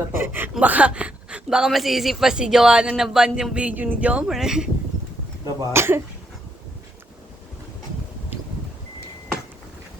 Ano to? Baka masisipas si Joanna na ban yung video ni Jomer. Diba?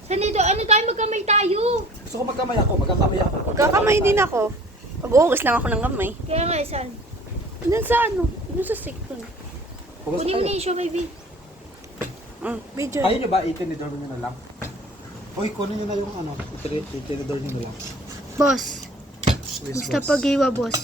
Saan ito? Ano tayo? Magkamay tayo. Gusto ko magkamay ako. Magkakamay ako. Magkakamay din ako. Mag-ugas lang ako ng kamay. Kaya nga, saan? Doon sa ano? Doon sa stick doon. Hugas Kunin mo na kayo. yung show, baby. Video. Ayaw nyo ba? Itinidor nyo na lang. Uy, kunin nyo na yung ano. Itinidor nyo na lang. Boss. Yes, Basta boss. pag-iwa, boss.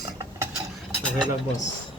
Okay lang, boss.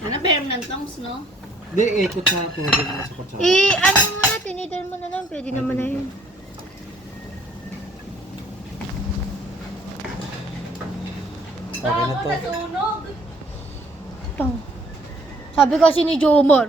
Ano, beram ng tongs, no? Hindi, ikot na. Tuhugin mo sa kutsara. Ano mo na, tinidor mo na lang. Pwede naman na yun. Okay na to. nasunog. Tang. Sabi kasi ni Jomar,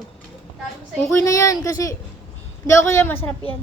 okay na yan kasi hindi ako yan, masarap yan.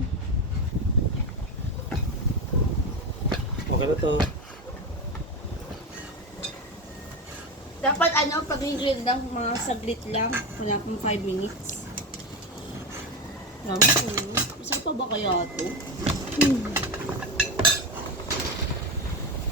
Okay na to. Dapat ano, pag i-grill lang, mga saglit lang. Wala pang 5 minutes. Masarap pa ba kaya ito?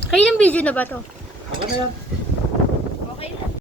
Kayo ng video na ba to? Okay na yan.